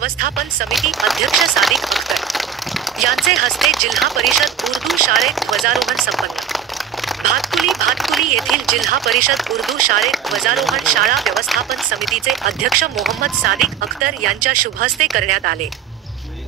व्यवस्थापन समिती अध्यक्ष सादिक अख्तर यांचे हस्ते जिल्हा परिषद उर्दू शाळेत ध्वजारोहण संपन्न। भातकुली येथील जिल्हा परिषद उर्दू शाळेत ध्वजारोहण शाळा व्यवस्थापन समितीचे अध्यक्ष मोहम्मद सादिक अख्तर यांच्या शुभहस्ते करण्यात आले।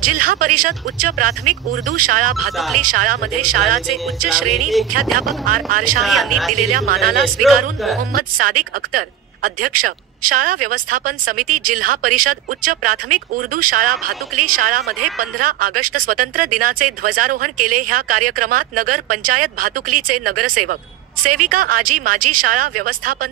जिल्हा परिषद उच्च प्राथमिक उर्दू शाळा भातुकली शाळामध्ये शाळाचे उच्च श्रेणी मुख्याध्यापक आर शाह यांनी दिलेल्या मानाला स्वीकारून मोहम्मद सादिक अख्तर, अध्यक्ष, शाळा व्यवस्थापन समिती जिल्हा परिषद उच्च प्राथमिक उर्दू शाळा भातुकली शाळामध्ये 15 ऑगस्ट स्वतंत्र दिनाचे ध्वजारोहण केले। ह्या कार्यक्रमात नगर पंचायत भातुकलीचे नगरसेवक, सेविका, आजी माजी शाळा व्यवस्थापन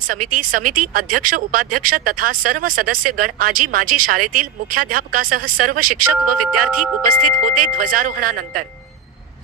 समिती अध्यक्ष, उपाध्यक्ष तथा सर्व सदस्यगण, आजी माजी शाळेतील मुख्याध्यापकासह सर्व शिक्षक व विद्यार्थी उपस्थित होते। ध्वजारोहणानंतर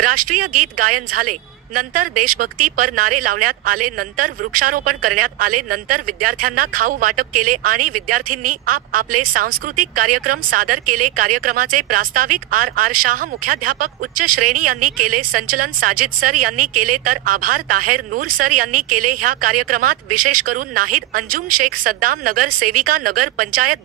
राष्ट्रीय गीत गायन झाले, नंतर देशभक्तीपर नारे लावण्यात आले, नंतर वृक्षारोपण करण्यात आले, नंतर विद्यार्थ्यांना खाऊ वाटप केले आणि विद्यार्थ्यांनी आपले सांस्कृतिक कार्यक्रम सादर केले। कार्यक्रमाचे प्रास्ताविक आर शाह मुख्याध्यापक उच्च श्रेणी यांनी केले, संचलन साजिद सर यांनी केले तर आभार ताहेर नूर सर यांनी केले। ह्या कार्यक्रमात विशेष करून नाहिद अंजुम शेख सद्दाम, नगर सेविका, नगर पंचायत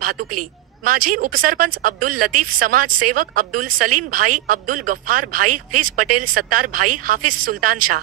भातुकली, माजी उपसरपंच अब्दुल लतीफ, समाज सेवक अब्दुल सलीम भाई, अब्दुल गफ्फार भाई, हफीज पटेल, सत्तार भाई, हाफिज सुल्तान शाह,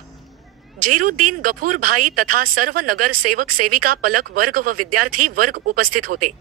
झीरुद्दीन गफूर भाई तथा सर्व नगर सेवक सेविका, पालक वर्ग व विद्यार्थी वर्ग उपस्थित होते।